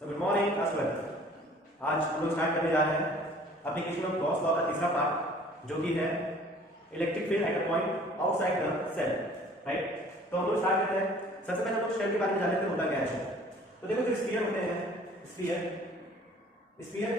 Good morning class 12। आज हम लोग स्टार्ट करने जा रहे हैं एप्लीकेशन ऑफ गॉस लॉ का तीसरा पार्ट, जो कि है electric field at a point outside the cell. Right, तो हम लोग स्टार्ट करते हैं। सबसे पहले हम लोग शेल के बारे में जान लेते हैं, होता क्या है शेल। तो देखो, जो स्फीयर होते हैं, स्फीयर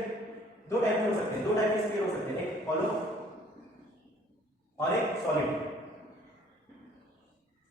दो टाइप के हो सकते हैं, दो टाइप के स्फीयर हो सकते हैं, एक हॉलो और एक सॉलिड।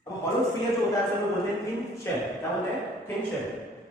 अब हॉलो स्फीयर जो होता है उसे हम लोग बोलते हैं थिन शेल। क्या बोलते हैं? Thin shell.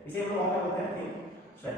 इसे हम लोग क्या बोलते हैं? Thin shell.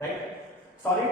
राइट, सॉलिड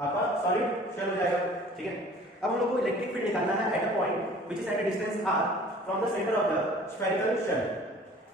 आपका सॉलिड शेल हो जाएगा। ठीक है, अब हम लोग को इलेक्ट्रिक फील्ड निकालना है at a point which is at a distance r from the centre of the spherical shell.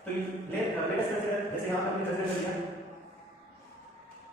तो लेट अस कंसीडर, जैसे यहां हमने कंसीडर किया,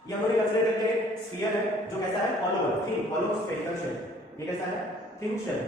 ये हम लोग कंसीडर करते हैं स्फीयर है जो कैसा है? Hollow, thin hollow spherical shell. ये कैसा है? Thin shell.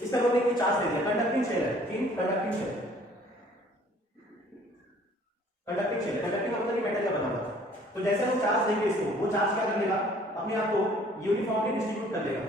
इस पर हमने कोई चार्ज दे दिया, कंडक्टिंग शेल है, thin conducting shell. Conducting shell, conducting मतलब कि मेटल का बना हुआ। तो जैसे हम चार्ज देंगे इसको, वो चार्ज क्या कर लेगा? अपने आप को यूनिफॉर्मली डिस्ट्रीब्यूट कर लेगा,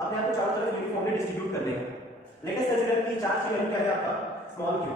अपने आप को चारों तरफ यूनिफॉर्मली डिस्ट्रीब्यूट कर देगा। लेटेस्ट कंसीडर की चार्ज की वैल्यू क्या है आपका? Small Q.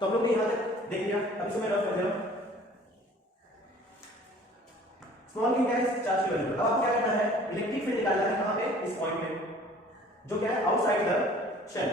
तो हम लोग ने यहां तक देख लिया। अब इसको मैं रफ कर दे रहा हूं। स्मॉल क्यू क्या है? चार्ज की वैल्यू। अब आपको क्या करना है? इलेक्ट्रिक फील्ड निकालना है। कहां पे? इस पॉइंट पे, जो क्या है? Outside the shell.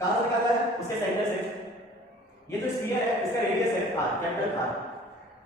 कहां से निकालना है? उसके सेंटर से। ये जो स्फीयर है इसका रेडियस है r, कैपिटल R,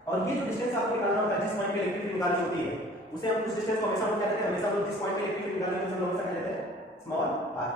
और ये जो डिस्टेंस आपको निकालना होता है, जिस पॉइंट पे इलेक्ट्रिक फील्ड निकालनी होती है, उसे हम उस डिस्टेंस को हमेशा हम क्या कहते हैं? हमेशा हम जिस पॉइंट पे इलेक्ट्रिक फील्ड निकालनी है उसे हम हमेशा क्या कहते हैं? Small r।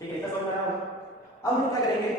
ठीक है, इतना समझ में आया होगा। अब हम क्या करेंगे?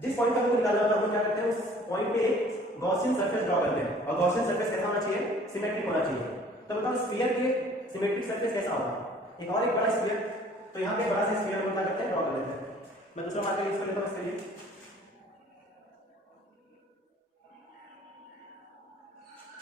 जिस पॉइंट पे हमको निकालना होता है, हम क्या करते हैं? उस पॉइंट पे एक गॉसियन सरफेस ड्रॉ करते हैं, और गॉसियन सरफेस कैसा होना चाहिए? सिमेट्रिक होना चाहिए। तो बताओ स्फीयर के सिमेट्रिक सरफेस कैसा होगा? एक बड़ा स्फीयर, तो यहाँ पे बड़ा सा स्फीयर हम क्या करते हैं? ड्रॉ कर लेते हैं। मैं दूसरा मार्कर यूज कर लेता हूं इसके लिए।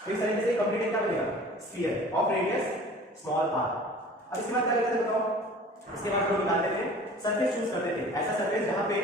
तो इस तरीके से कंप्लीट क्या बनेगा? Sphere of radius small r। अब इसके बाद क्या करते थे बताओ? इसके बाद हम निकाल लेते हैं, सरफेस चूज करते थे, ऐसा सरफेस जहां पे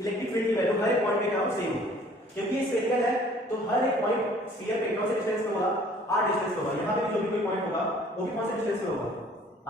इलेक्ट्रिक फील्ड की वैल्यू हर एक पॉइंट पे क्या हो? सेम हो। क्योंकि ये स्फेरिकल है, तो हर एक पॉइंट स्फीयर पे कौन से डिस्टेंस पे होगा? r डिस्टेंस पे होगा। यहां पे भी जो भी कोई पॉइंट होगा वो भी कौन से डिस्टेंस पे होगा?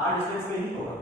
r डिस्टेंस पे ही होगा।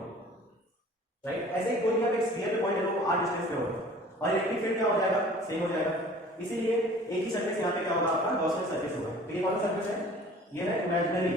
राइट, ऐसे ही कोई भी स्फीयर पे पॉइंट है वो r डिस्टेंस पे होगा, और इलेक्ट्रिक फील्ड क्या हो जाएगा? सेम हो जाएगा। इसीलिए एक ही सरफेस यहाँ पे क्या होगा? आपका गॉसियन सरफेस होगा। तो ये कौन सा सरफेस है? ये है इमेजिनरी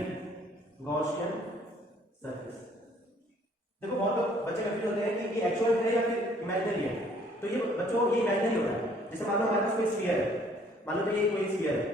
गॉसियन सरफेस। देखो, बहुत लोग बच्चे कंफ्यूज होते हैं कि ये एक्चुअल है या फिर इमेजिनरी है। तो ये बच्चों, ये इमेजिनरी होता है। जैसे मान लो हमारे पास कोई स्फीयर है, मान लो तो ये कोई स्फीयर है,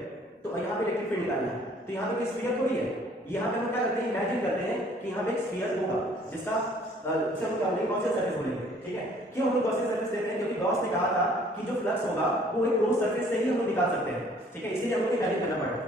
तो यहाँ पे इलेक्ट्रिक फील्ड निकालना है, तो यहाँ पे कोई स्फीयर थोड़ी है। यहाँ पे हम क्या करते हैं? इमेजिन करते हैं कि यहाँ पे एक स्फीयर होगा जिसका जिसे हम क्या बोलेंगे? गॉसियन सरफेस बोलेंगे। ठीक है, क्यों हम लोग गॉसियन सरफेस लेते हैं? क्योंकि गॉस ने कहा था कि जो फ्लक्स होगा वो एक क्लोज सरफेस से ही हम लोग निकाल सकते हैं। ठीक है, इसीलिए हम लोग इमेजिन करना पड़ेगा।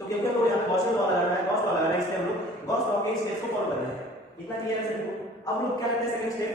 तो क्योंकि हम लोग यहाँ गॉसियन लॉ लगाना है, गॉस लॉ लगाना है, इसलिए हम लोग गॉस लॉ के स्टेप्स को फॉलो करना है। इतना क्लियर है सभी को? अब लोग क्या करते हैं? Second step,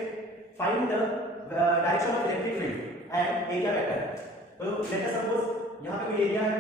find the direction of electric field and area vector. तो लेट अस सपोज यहाँ पे कोई एरिया है,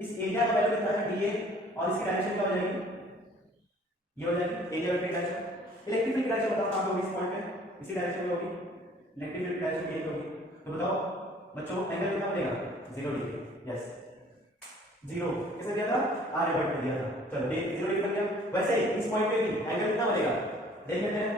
इस एरिया का वैल्यू कितना है? dA, और इसकी डायरेक्शन क्या हो जाएगी? ये हो जाएगी area vector direction. Electric field direction बताओ आप लोग, इस पॉइंट पे इसी डायरेक्शन में होगी इलेक्ट्रिक फील्ड डायरेक्शन, यही होगी। तो बताओ बच्चों, एंगल कितना बनेगा? 0 डिग्री। यस, 0 किसने दिया था? आर्यभट्ट ने दिया था। चलो 0 डिग्री बन गया। वैसे ही इस पॉइंट पे भी एंगल कितना बनेगा? देख लेते हैं।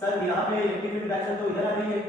सर यहाँ पे इलेक्ट्रिक फील्ड डायरेक्शन तो इधर आ रही है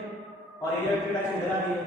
और एरिया वेक्टर डायरेक्शन इधर आ रही है।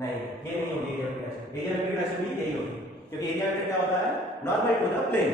नहीं, ये नहीं होगी area vector direction. Area vector direction भी यही होगी, क्योंकि एरिया वेक्टर क्या होता है? Normal to the plane.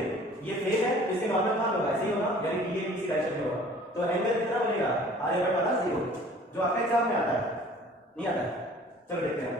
ये प्लेन है, इससे नॉर्मल कहां होगा? ऐसे ही होगा, यानी dA इसी डायरेक्शन में होगा। तो एंगल कितना बनेगा? आर्यभट्ट वाला 0, जो आपके एग्जाम में आता है। नहीं आता है? चलो देखते हैं।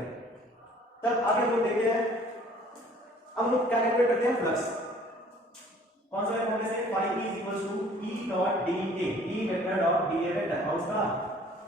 तब आगे हम लोग देखते हैं, हम लोग क्या कैलकुलेट करते हैं? फ्लक्स। कौन सा फॉर्मूले से? phi E dot dA, E vector dot dA vector, और उसका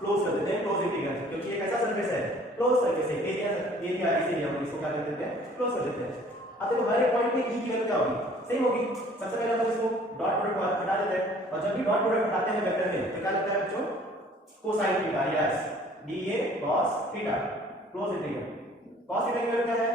क्लोज कर देते हैं, क्लोज इंटीग्रल, क्योंकि ये कैसा सरफेस है? क्लोज सरफेस है। एरिया इसीलिए हम इसको क्या कर देते हैं? क्लोज कर देते हैं। अब देखो, हर एक पॉइंट पे E की वैल्यू क्या होगी? सेम होगी। सबसे पहले हम इसको डॉट प्रोडक्ट हटा देते हैं, और जब भी डॉट प्रोडक्ट हटाते हैं वेक्टर में, तो क्या लगता है बच्चों? Cosine theta. Yes, dA cos theta, close integral. cos theta की वैल्यू क्या है?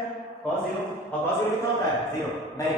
cos 0, और cos 0 कितना होता है? 0 नहीं,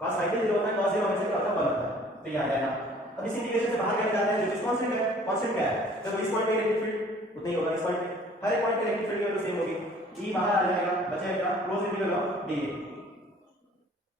cos 90 0 होता है, cos 0 हमेशा क्या होता है? 1 होता है। तो ये आ जाएगा। अब इस इंटीग्रेशन से बाहर क्या निकालते हैं? जो कांस्टेंट है, कांस्टेंट क्या है? तो इस पॉइंट पे इलेक्ट्रिक फील्ड उतना ही होगा, इस पॉइंट पे हर एक पॉइंट पे इलेक्ट्रिक फील्ड की वैल्यू सेम होगी। E बाहर आ जाएगा, बचेगा close integral of dA।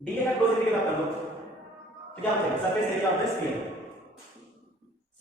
dA का क्लोज इंटीग्रल आप कर लो तो क्या बचेगा? Surface area of the sphere,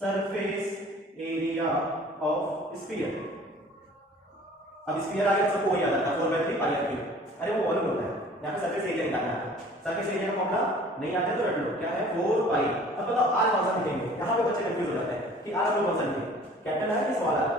surface area of sphere. अब स्फीयर आ गया, सबको वही आ जाता है 4/3 पाई r क्यूब। अरे वो वॉल्यूम होता है, यहाँ पे सरफेस एरिया निकालना है। सरफेस एरिया का फॉर्मूला नहीं आता है तो रट लो, क्या है 4 पाई। अब बताओ आर कौन सा लिखेंगे, यहाँ पे बच्चे कंफ्यूज हो जाते हैं कि आर कौन सा लिखेंगे, कैपिटल आर कि स्मॉल आर।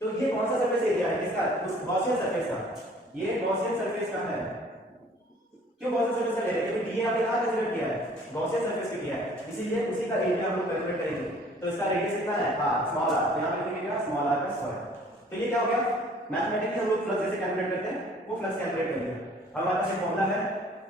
तो ये कौन सा सरफेस एरिया है किसका, उस गॉसियन सरफेस का, ये गॉसियन सरफेस का है। क्यों गॉसियन सरफेस का ले रहे हैं, क्योंकि डी आपने कहां कैलकुलेट किया है, गॉसियन सरफेस पे किया है, इसीलिए उसी का एरिया हम लोग कैलकुलेट करेंगे। तो इसका रेडियस कितना है, हां स्मॉल आर, तो यहां पे लिखेंगे क्या, स्मॉल आर का स्क्वायर। तो ये क्या हो गया, मैथमेटिकली हम लोग फ्लक्स जैसे कैलकुलेट करते हैं वो फ्लक्स कैलकुलेट करेंगे। अब हमारे पास एक फॉर्मूला है,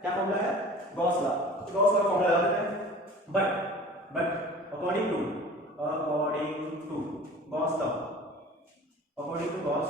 क्या फॉर्मूला है, गॉस लॉ। तो गॉस लॉ का फॉर्मूला लगा देते हैं, but according to Gauss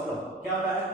law क्या होता है,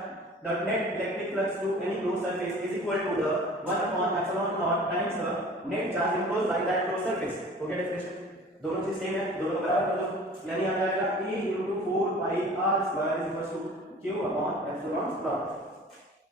the net electric flux to any closed surface is equal to the 1 upon epsilon naught times the net charge enclosed by that closed surface। हो गया definition, दोनों चीज सेम है, दोनों को बराबर कर दो, यानी आ जाएगा E into 4 pi r square is equal to q upon epsilon naught।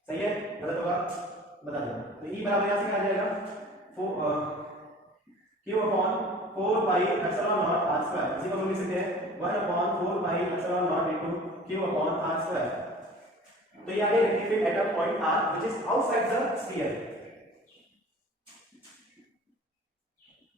सही है, गलत होगा बता दो। तो E बराबर यहां से क्या आ जाएगा, q upon 4 pi epsilon naught r square, इसी को हम लिख सकते हैं 1 upon 4 pi epsilon naught into q upon r square। तो ये आ गया electric field at a point r which is outside the sphere.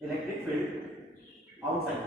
Electric field outside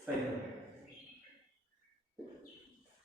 sphere,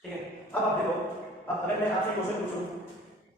ठीक है। अब आप देखो, अब अगर मैं आपसे क्वेश्चन पूछूं,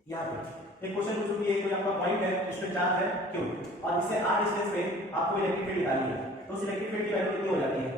यहां पे एक क्वेश्चन पूछूं कि ये कोई आपका पॉइंट है, इसमें चार्ज है क्यों, और इससे r डिस्टेंस पे आपको इलेक्ट्रिक फील्ड निकालनी है, तो उस इलेक्ट्रिक फील्ड की वैल्यू कितनी हो जाती है,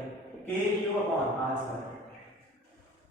k q upon r square.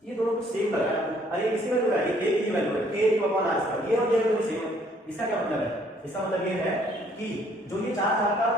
ये दोनों कुछ सेम लग रहा है, अरे इसकी वैल्यू है, ये k की वैल्यू है k q upon r square, ये और ये वैल्यू सेम है। इसका क्या मतलब है, इसका मतलब ये है कि जो ये चार्ज आपका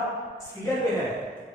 स्फीयर पे है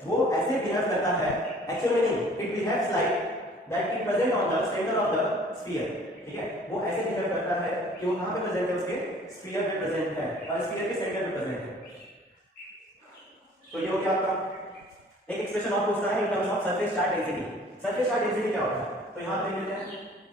वो ऐसे बिहेव करता है, एक्चुअली नहीं, it behaves like that it present on the centre of the sphere, ठीक है। वो ऐसे बिहेव करता है कि वो कहां पे प्रेजेंट है, उसके स्फीयर पे प्रेजेंट है और स्फीयर के सेंटर पे प्रेजेंट है। तो ये हो गया आपका। एक एक्सप्रेशन और पूछता है in terms of surface charge density. Surface charge density क्या होता है, तो यहां पे लेते हैं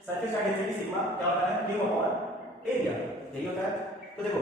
सरफेस चार्ज डेंसिटी सिग्मा क्या होता है, q अपॉन एरिया, यही होता है। तो देखो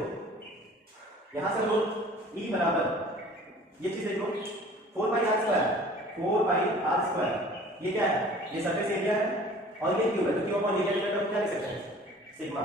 यहां से हम लोग E बराबर, ये चीज देख लो 4 पाई r स्क्वायर, 4 पाई r स्क्वायर, ये क्या है, ये सरफेस एरिया है और ये q है, तो q अपॉन एरिया का मतलब क्या लिख सकते हैं, सिग्मा।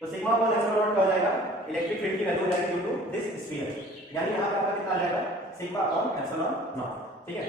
तो सिग्मा अपॉन एप्सिलॉन नॉट क्या हो जाएगा, इलेक्ट्रिक फील्ड की वैल्यू हो जाएगी ड्यू टू दिस स्फीयर, यानी यहां पे आपका कितना आ जाएगा, सिग्मा अपॉन एप्सिलॉन नॉट, ठीक है।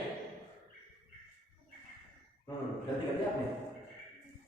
गलती कर दी आपने,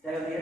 क्या गलती है,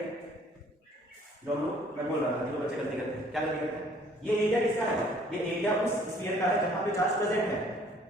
जो लोग मैं बोल रहा था, जो बच्चे गलती करते हैं, क्या गलती करते हैं, ये एरिया किसका है, ये एरिया उस स्फीयर का है जहां पे चार्ज प्रेजेंट है,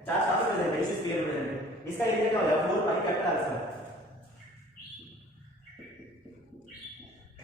चार्ज कहां पे प्रेजेंट है, इस स्फीयर में प्रेजेंट है, इसका एरिया क्या हो जाएगा 4 पाई कैपिटल R स्क्वायर,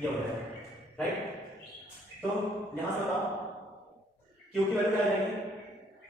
ये हो जाएगा, राइट। तो यहां से बताओ q की वैल्यू क्या आ जाएगी,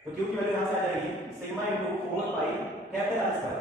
तो q की वैल्यू यहां से आ जाएगी sigma into 4 pi capital R square,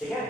ठीक है।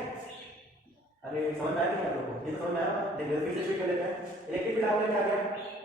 अरे समझ में आया नहीं आप लोगों को, ये तो समझ में आया, देखिए फिर से शुरू कर लेते हैं। इलेक्ट्रिक फील्ड आपने क्या किया,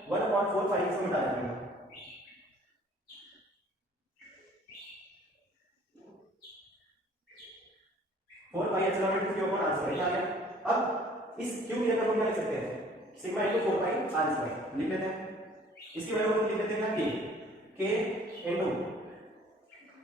1/4 पाई इसमें मिटा देंगे, 4 pi epsilon into q upon r square आ गया। अब इस q की जगह हम क्या लिख सकते हैं, सिग्मा इनटू 4 पाई r स्क्वायर लिख लेते हैं, इसकी वैल्यू हम लिख देते हैं k इनटू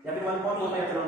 या फिर 1/4 पाई एप्सिलॉन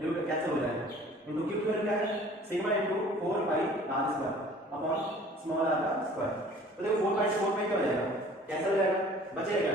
जो कैंसिल हो जाएगा, इनटू q की वैल्यू क्या है, सिग्मा इनटू 4 पाई r square upon small r का स्क्वायर। तो देखो 4 पाई से 4 पाई क्या हो जाएगा, कैंसिल हो जाएगा, बचेगा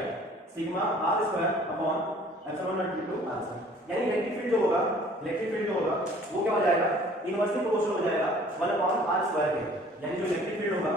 sigma r square upon epsilon not into r square, यानी इलेक्ट्रिक फील्ड जो होगा, इलेक्ट्रिक फील्ड जो होगा वो क्या हो जाएगा, इनवर्सली प्रोपोर्शनल हो जाएगा 1/r स्क्वायर के, यानी जो इलेक्ट्रिक फील्ड होगा,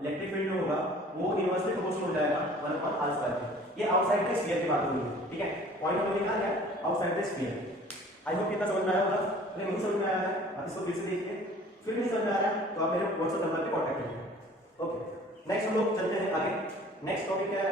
इलेक्ट्रिक फील्ड जो होगा वो इनवर्सली प्रोपोर्शनल हो जाएगा 1/r स्क्वायर के। ये आउटसाइड द स्फीयर की बात हो रही है, ठीक है, पॉइंट हमने लिखा है outside the sphere. I hope कितना समझ में आया होगा, अगर नहीं समझ में आया है आप इसको फिर से देखिए, फिर नहीं समझ में आ रहा है तो आप मेरे व्हाट्सएप नंबर पे कांटेक्ट करिए। ओके, नेक्स्ट हम लोग चलते हैं आगे। नेक्स्ट टॉपिक है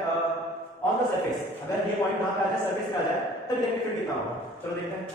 ऑन द सरफेस, अगर ये पॉइंट यहां पे आ जाए, सरफेस पे आ जाए, तब इलेक्ट्रिक फील्ड कितना होगा, चलो देखते हैं।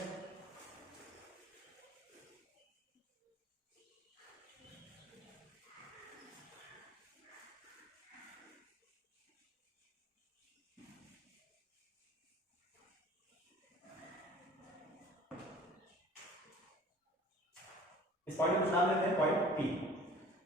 इस पॉइंट को कुछ नाम देते हैं पॉइंट P।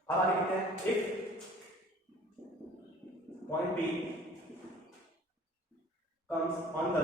अब आगे लिखते हैं if point P comes on the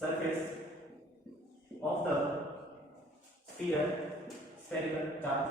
surface of the sphere spherical charge,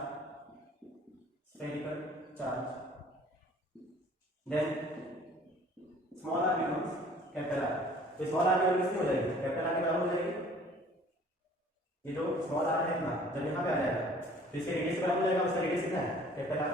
then small r becomes capital R। तो स्मॉल r की वैल्यू कितनी हो जाएगी, कैपिटल R के बराबर हो जाएगी। ये जो स्मॉल r है ना, जब यहाँ पे आ जाएगा तो इसके रेडियस बराबर हो जाएगा, उसका रेडियस कितना है, कैपिटल R।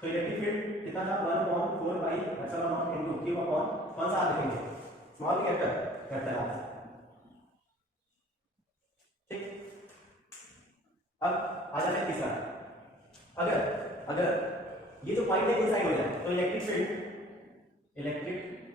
तो इलेक्ट्रिक फील्ड कितना था, 1/4 pi epsilon not into q upon कौन सा r लिखेंगे, स्मॉल कैपिटल R। ठीक, अब आ जाता है तीसरा। अगर ये जो पॉइंट है इनसाइड हो जाए तो electric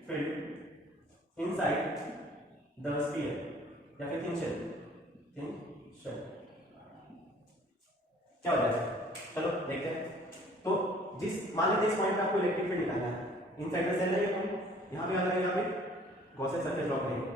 field inside the sphere या फिर थिन शेल क्या हो जाएगा, चलो देखते हैं। तो जिस मान लेते हैं इस पॉइंट पे आपको इलेक्ट्रिक फील्ड निकालना है, इनसाइड द सेल है ये पॉइंट, यहां पे आ जाएगा, यहाँ पे गॉसियन सरफेस ड्रॉ करेंगे,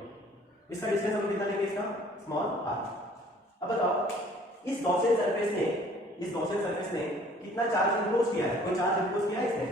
इसका डिस्टेंस हम कितना लेंगे, इसका स्मॉल r। अब बताओ इस गॉसियन सरफेस ने कितना चार्ज इंपोज किया है, कोई चार्ज इंपोज किया है इसने,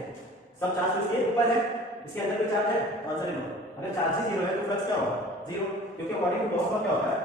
सब चार्ज तो इसके ऊपर है, इसके अंदर कोई चार्ज है, आंसर लो। अगर चार्ज ही जीरो है तो फ्लक्स क्या होगा, जीरो, क्योंकि अकॉर्डिंग टू गॉस लॉ क्या होता है,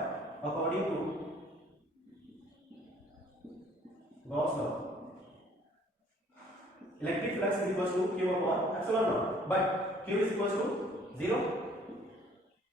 according to Gauss law electric flux is equal to q upon epsilon naught, but q is equal to 0,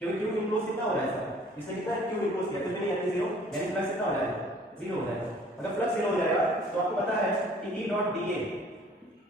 क्योंकि q इंपोज कितना हो रहा है, इसने कितना q इंपोज किया, तो यानी 0, यानी फ्लक्स कितना हो जाएगा, 0 हो जाएगा। अगर फ्लक्स 0 हो जाएगा तो आपको पता है कि E डॉट dA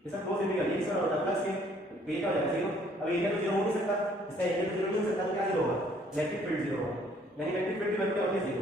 इसका क्लोज इंटीग्रल, ये किसका होता है, फ्लक्स के, तो ये क्या हो जाएगा, 0। अब एरिया तो 0 हो नहीं सकता, इसका एरिया तो 0 नहीं हो सकता, तो क्या 0 होगा, इलेक्ट्रिक फील्ड 0 होगा, यानी इलेक्ट्रिक फील्ड की वैल्यू क्या होती है, 0।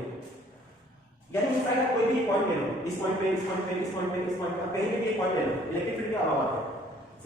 यानी इनसाइड आप कोई भी पॉइंट ले लो, इस पॉइंट पे, इस पॉइंट पे, इस पॉइंट पे, इस पॉइंट पे, कहीं भी एक पॉइंट ले लो, इलेक्ट्रिक फील्ड क्या होगा,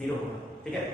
0 होगा। ठीक है,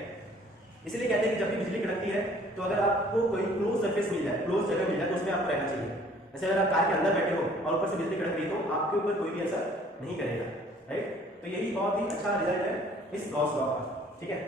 इसलिए कहते हैं कि जब भी बिजली कड़कती है तो अगर आपको कोई क्लोज सरफेस मिल जाए, क्लोज जगह मिल जाए, तो उसमें आपको रहना चाहिए। ऐसे अगर आप कार के अंदर बैठे हो और ऊपर से बिजली कड़क रही है तो आपके ऊपर कोई भी असर नहीं करेगा, राइट। तो यही बहुत ही अच्छा रिजल्ट है इस गॉस लॉ का। ठीक है,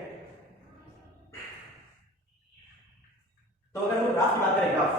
तो अगर हम ग्राफ की बात करें, ग्राफ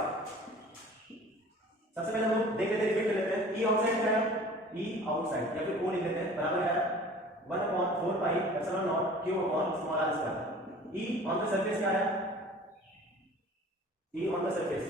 सबसे पहले हम देख लेते हैं, रिपीट कर लेते हैं। ई आउटसाइड क्या है, ई आउटसाइड या फिर ओ लिख लेते हैं, बराबर है 1/4 pi epsilon not q upon small r square. E on the surface क्या है, ई ऑन द सरफेस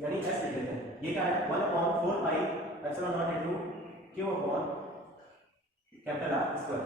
यानी s लिख लेते हैं, ये क्या है 1/4 pi epsilon not into q upon capital R square.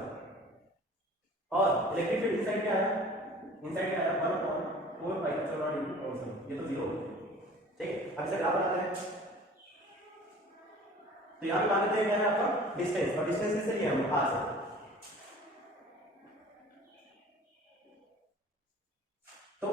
और इलेक्ट्रिक फील्ड इनसाइड क्या है, 1/4 पाई एप्सिलॉन नॉट इनटू और ये तो 0 हो गया। ठीक, अब इसे ग्राफ बनाते हैं। तो यहां पे मान लेते हैं क्या है आपका डिस्टेंस, और डिस्टेंस किससे लिया हम, r से। तो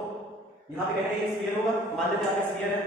यहां पे कहते हैं ये स्फीयर होगा, मान लेते हैं आपका स्फीयर है,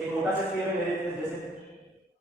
एक मोटा सा स्फीयर है मेरे जैसे,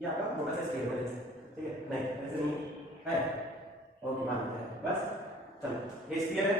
ये आपका मोटा सा स्फीयर है जैसे, ठीक है, नहीं ऐसे नहीं है, ओके मान लेते हैं बस। चलो ये स्फीयर है,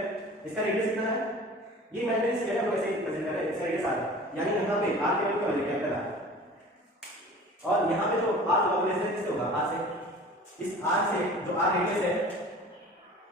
इसका रेडियस कितना है, ये इमेजिनरी स्फीयर है, वैसे ही कंसीडर करें, इसका रेडियस r, यानी यहां पे r की वैल्यू क्या होगी, कैपिटल R। और यहां पे जो r होगा वो रेडियस किससे होगा, r से। इस r से जो r रेडियस है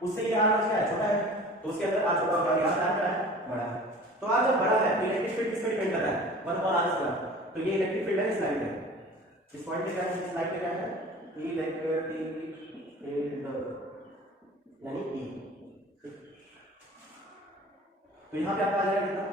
उससे ये r क्या है, छोटा है, तो उसके अंदर r छोटा होगा, यहां r क्या है, बड़ा है। तो r जब बड़ा है तो इलेक्ट्रिक फील्ड किस पे डिपेंड कर रहा है, 1/r²। तो ये इलेक्ट्रिक फील्ड है इस लाइन पे, इस पॉइंट पे क्या है, इस लाइन पे क्या है, इलेक्ट्रिक फील्ड यानी E। तो यहां पे आपका आ जाएगा कितना,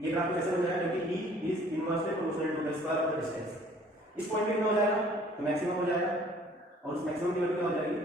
ये ग्राफ कैसे बन जाएगा, क्योंकि E is inversely proportional to the square of the distance. इस पॉइंट पे कितना हो जाएगा, तो मैक्सिमम हो जाएगा, और उस मैक्सिमम की वैल्यू क्या हो जाएगी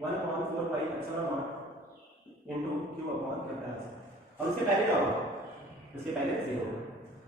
1/4 pi epsilon not into q upon capital R। और उसके पहले क्या होगा, उसके पहले 0 होगा।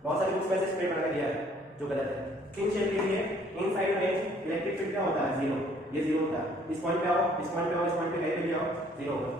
बहुत सारे बुक्स में से स्प्रेड बना दिया है जो गलत है। थिन शेल के लिए इनसाइड में इलेक्ट्रिक फील्ड क्या होता है, 0, ये 0 होता है। इस पॉइंट पे आओ, इस पॉइंट पे आओ, इस पॉइंट पे कहीं भी आओ, 0 होगा।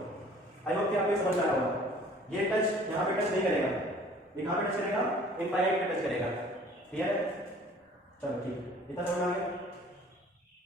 आई होप कि आपको समझ आ रहा होगा। ये टच यहां पे टच नहीं करेगा, ये कहां पे टच करेगा, इनफाइनाइट पे टच करेगा, क्लियर है। चलो ठीक, इतना समझ आ गया।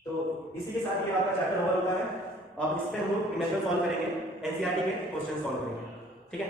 तो इसी के साथ ये आपका चैप्टर ओवर होता है। अब इस पे हम लोग इमेजिनल सॉल्व करेंगे, एनसीईआरटी के क्वेश्चन सॉल्व करेंगे, ठीक है।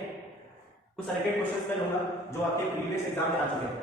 कुछ सेलेक्टेड क्वेश्चंस मैं लूंगा जो आपके प्रीवियस एग्जाम में आ चुके हैं,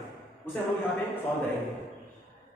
उसे हम लोग यहाँ पे सॉल्व करेंगे।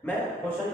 मैं क्वेश्चन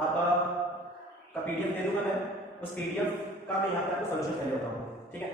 आपका पीडीएफ दे दूंगा, मैं उस पीडीएफ का मैं यहाँ पे आपको सॉल्यूशन कर लेता हूँ, ठीक है।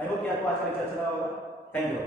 आई होप कि आपको आज का लेक्चर अच्छा लगा होगा। Thank you.